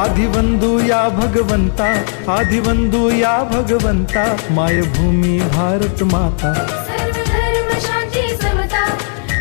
आदिवंदू या भगवंता, आदिवंदू या भगवंता, मायभूमी भारत माता. सर्व धर्म शांती समता,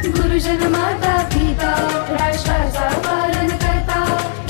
गुरुजन माता पिता, राष्ट्राचा पालन करता,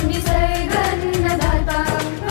निसर्ग अन्नदाता,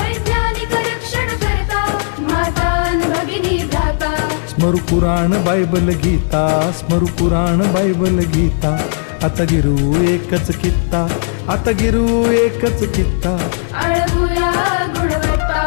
वैज्ञानिक रक्षण करता, माता अन भगिनी भ्राता. स्मरू पुराण बायबल गीता, स्मरू पुराण बायबल गीता. आता गिरू एकच कित्ता, आता गिरू एकच कित्ता. अळगुया गुणवत्ता,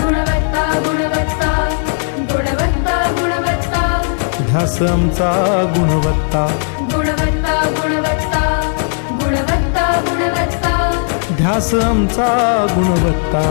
गुणवत्ता, गुणवत्ता, गुणवत्ता, गुणवत्ता. ध्यास आमचा गुणवत्ता, गुणवत्ता, गुणवत्ता, गुणवत्ता, गुणवत्ता. ध्यास आमचा गुणवत्ता.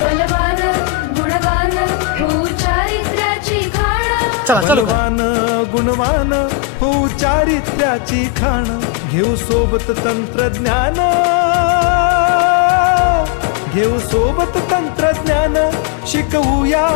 बलवान गुणवान हो चारित्र्याची खाण. बलवान गुणवान हो चारित्र्याची खाण. घेऊ सोबत तंत्रज्ञान, घेऊ सोबत तंत्रज्ञान. शिकवूया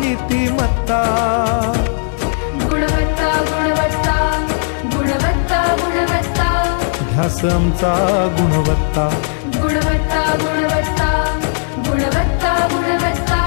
नीतिमत्ता. गुणवत्ता, गुणवत्ता, गुणवत्ता, गुणवत्ता. ध्यास आमचा गुणवत्ता, गुणवत्ता, गुणवत्ता, गुणवत्ता, गुणवत्ता.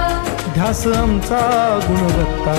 ध्यास आमचा गुणवत्ता.